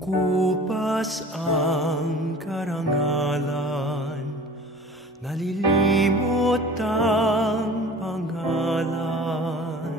Kumukupas ang karangalan, nalilimot ang pangalan.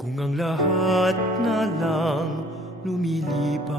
Kung ang lahat na lang lumilipas,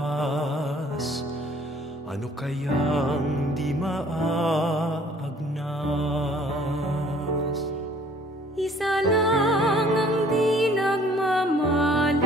ano kayang di maagnas? Isa lang ang di nagmamaling,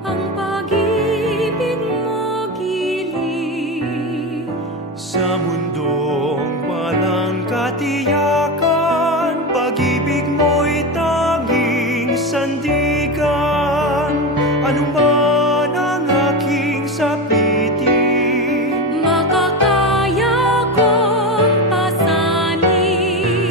ang pag-ibig mo giliw. Sa mundong walang katiyakan, pag-ibig mo'y tanging sandigan. Anuman ang aking sapitin, Makakaya kong pasanin.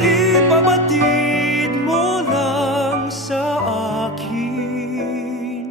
ipabatid mo lang sa akin.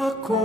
Ako'y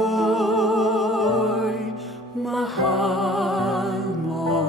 mahal mo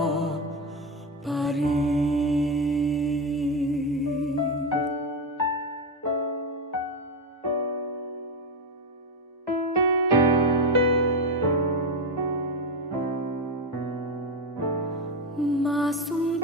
pa rin.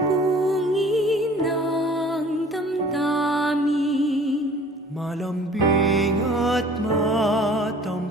Masumpungin ang damdamin, Malambing at matampuin,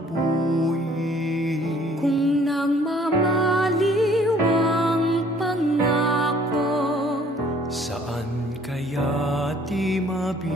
kung nagmamaliw ang pangako. saan kaya di mabibigo?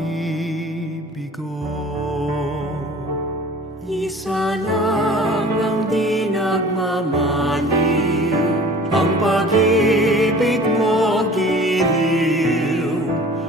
Isa lang ang di nagmamaliw, ang pag-ibig mo giliw.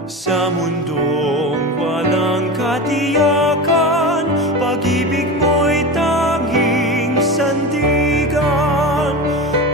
Sa mundong walang katiyakan, pag-ibig mo'y tanging sandigan.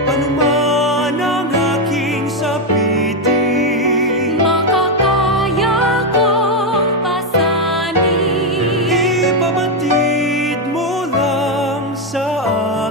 Anuman ang aking sapitin, Makakaya kong pasanin. ipabatid mo lang sa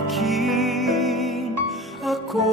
akin. Ako'y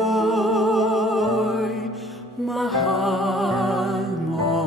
mahal mo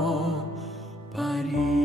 pa rin.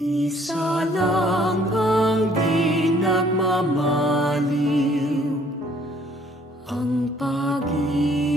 Isa lang ang di nagmamaliw, ang pag-ibig